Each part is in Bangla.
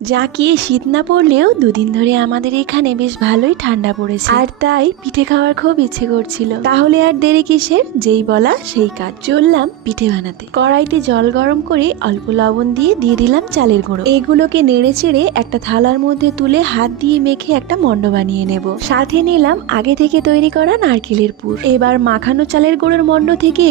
জাঁকিয়ে শীত না পড়লেও দুদিন ধরে আমাদের এখানে বেশ ভালোই ঠান্ডা পড়েছে, আর তাই পিঠে খাওয়ার খুব ইচ্ছে করছিল। তাহলে আর দেরি কিসের, যেই বলা সেই কাজ, চললাম পিঠে বানাতে। কড়াইতে জল গরম করে অল্প লবণ দিয়ে দিলাম চালের গুঁড়ো। এগুলোকে নেড়ে চেড়ে একটা থালার মধ্যে তুলে হাত দিয়ে মেখে একটা মন্ড বানিয়ে নেব। সাথে নিলাম আগে থেকে তৈরি করা নারকেলের পুর। এবার মাখানো চালের গুঁড়োর মন্ড থেকে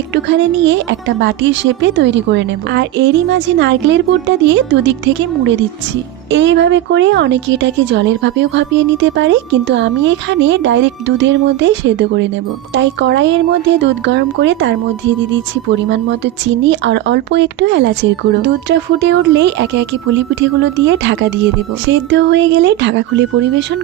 একটুখানি নিয়ে একটা বাটির শেপে তৈরি করে নেব, আর এরই মাঝে নারকেলের পুরটা দিয়ে দুদিক থেকে মুড়ে দিচ্ছি। এইভাবে করে অনেকে এটাকে জলের ভাপেও ভাপিয়ে নিতে পারে, কিন্তু আমি এখানে ডাইরেক্ট দুধের মধ্যেই সেদ্ধ করে নেব। তাই কড়াইয়ের মধ্যে দুধ গরম করে তার মধ্যে দিয়ে দিচ্ছি পরিমাণ মতো চিনি আর অল্প একটু এলাচের গুঁড়ো। দুধটা ফুটে উঠলেই একে একে পুলি পিঠেগুলো দিয়ে ঢাকা দিয়ে দেব। সেদ্ধ হয়ে গেলে ঢাকা খুলে পরিবেশন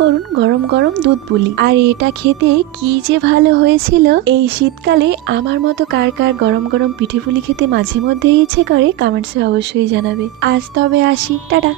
করুন গরম গরম দুধ পুলি। আর এটা খেতে কি যে ভালো হয়েছিল। এই শীতকালে আমার মতো কার কার গরম গরম পিঠে পুলি খেতে মাঝে মধ্যে ইচ্ছে করে, কমেন্টসে অবশ্যই জানাবে। আজ তবে আসি, টাটা।